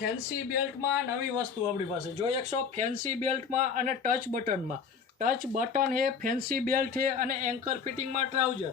fancy બેલ્ટમાં નવી વસ્તુ આપણી પાસે જોઈ શકશો ફેન્સી બેલ્ટમાં અને ટચ બટન હે ફેન્સી બેલ્ટ હે અને એન્કર ફિટિંગમાં ટ્રાઉઝર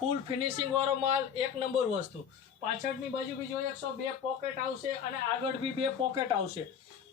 ફૂલ ફિનિશિંગ વાળો માલ એક નંબર વસ્તુ પાછળની બાજુ બી જોઈ શકશો બે પોકેટ આવશે અને આગળ બી બે પોકેટ આવશે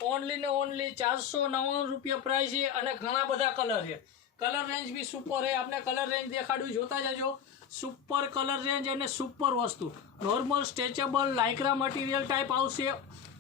ઓનલી ને ઓનલી 499 રૂપિયા પ્રાઇસ છે અને ઘણા બધા કલર છે કલર રેન્જ બી સુપર છે આપણે કલર રેન્જ દેખાડ્યું જોતા જજો સુપર કલર રેન્જ અને સુપર વસ્તુ નોર્મલ સ્ટ્રેચેબલ લાઇક્રા મટીરિયલ ટાઈપ આવશે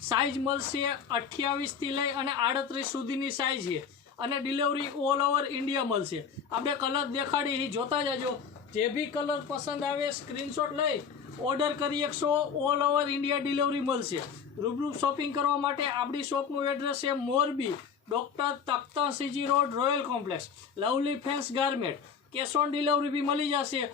સાઇઝ મળશે 28 થી લઈ અને 38 સુધીની સાઇઝ છે અને ડિલિવરી ઓલ ઓવર ઇન્ડિયા મળશે આપણે કલર દેખાડી જોતા જજો જે બી કલર પસંદ આવે સ્ક્રીનશોટ લઈ ઓર્ડર કરી શકશો ઓલ ઓવર ઇન્ડિયા ડિલિવરી મળશે રૂબરૂ શોપિંગ કરવા માટે આપણી શોપનું એડ્રેસ છે Morbi doctor Takhtsinhji road royal complex lovely fans garment cash on delivery બી મળી જશે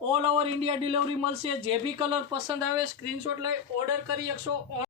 ઓલ ઓવર ઇન્ડિયા ડિલિવરી મળશે જે બી કલર પસંદ આવે સ્ક્રીનશોટ લઈ ઓર્ડર કરી શકશો